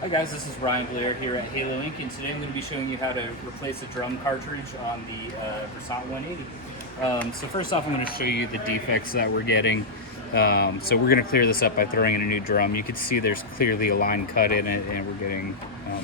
Hi guys, this is Ryan Blair here at Halo Inc. and today I'm going to be showing you how to replace a drum cartridge on the Versant180. So first off, I'm going to show you the defects that we're getting. So we're going to clear this up by throwing in a new drum. You can see there's clearly a line cut in it, and we're getting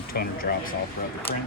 toner drops all throughout the print.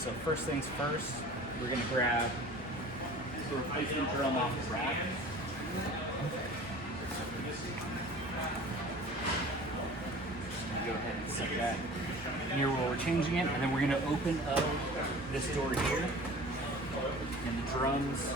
So first things first, we're going to grab the replacement drum off the rack. Go ahead and set that near where we're changing it, and then we're going to open up this door here, and the drums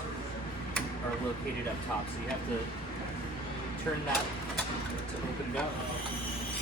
are located up top, so you have to turn that to open it up,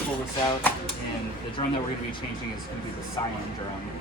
pull this out, and the drum that we're going to be changing is going to be the cyan drum.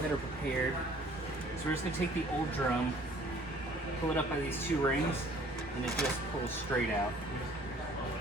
That are prepared. So we're just going to take the old drum, pull it up by these two rings, and it just pulls straight out.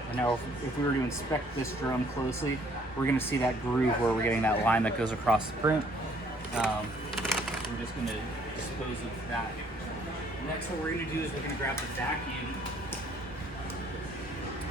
And now if we were to inspect this drum closely, we're going to see that groove where we're getting that line that goes across the print. We're just going to dispose of that. Next, what we're going to do is we're going to grab the vacuum,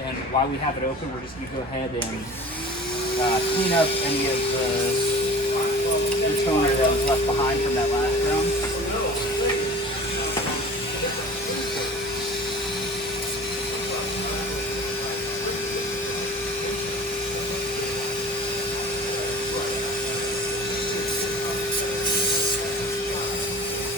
and while we have it open, we're just going to go ahead and clean up any of the toner that was left behind from that last drum.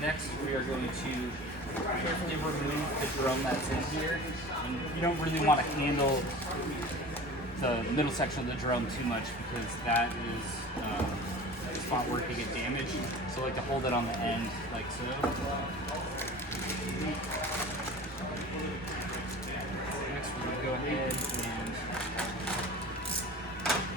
Next, we are going to carefully remove the drum that's in here. And you don't really want to handle the middle section of the drum too much because that is the spot where it can get damaged. So I like to hold it on the end like so. Next, we're going to go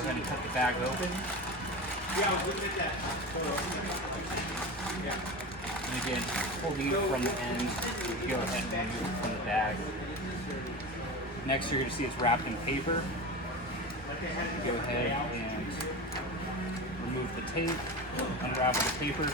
ahead and cut the bag open. Yeah, I was looking at that. Yeah. And again, holding it from the end, go ahead and remove it from the bag. Next, you're going to see it's wrapped in paper. Go ahead and remove the tape, unravel the paper,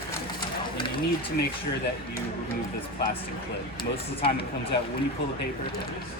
and you need to make sure that you remove this plastic clip. Most of the time it comes out when you pull the paper,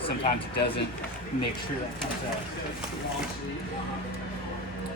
sometimes it doesn't. Make sure that comes out.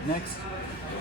Next,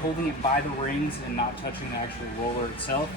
holding it by the rings and not touching the actual roller itself,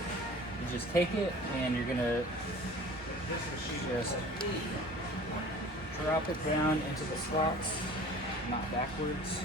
you just take it and you're gonna just drop it down into the slots, not backwards.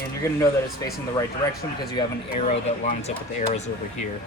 And you're gonna know that it's facing the right direction because you have an arrow that lines up with the arrows over here.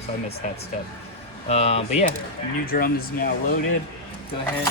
So I missed that step. But yeah, the new drum is now loaded. Go ahead,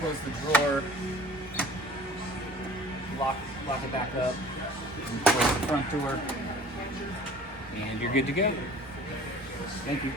close the drawer, lock it back up, and close the front door, and you're good to go. Thank you.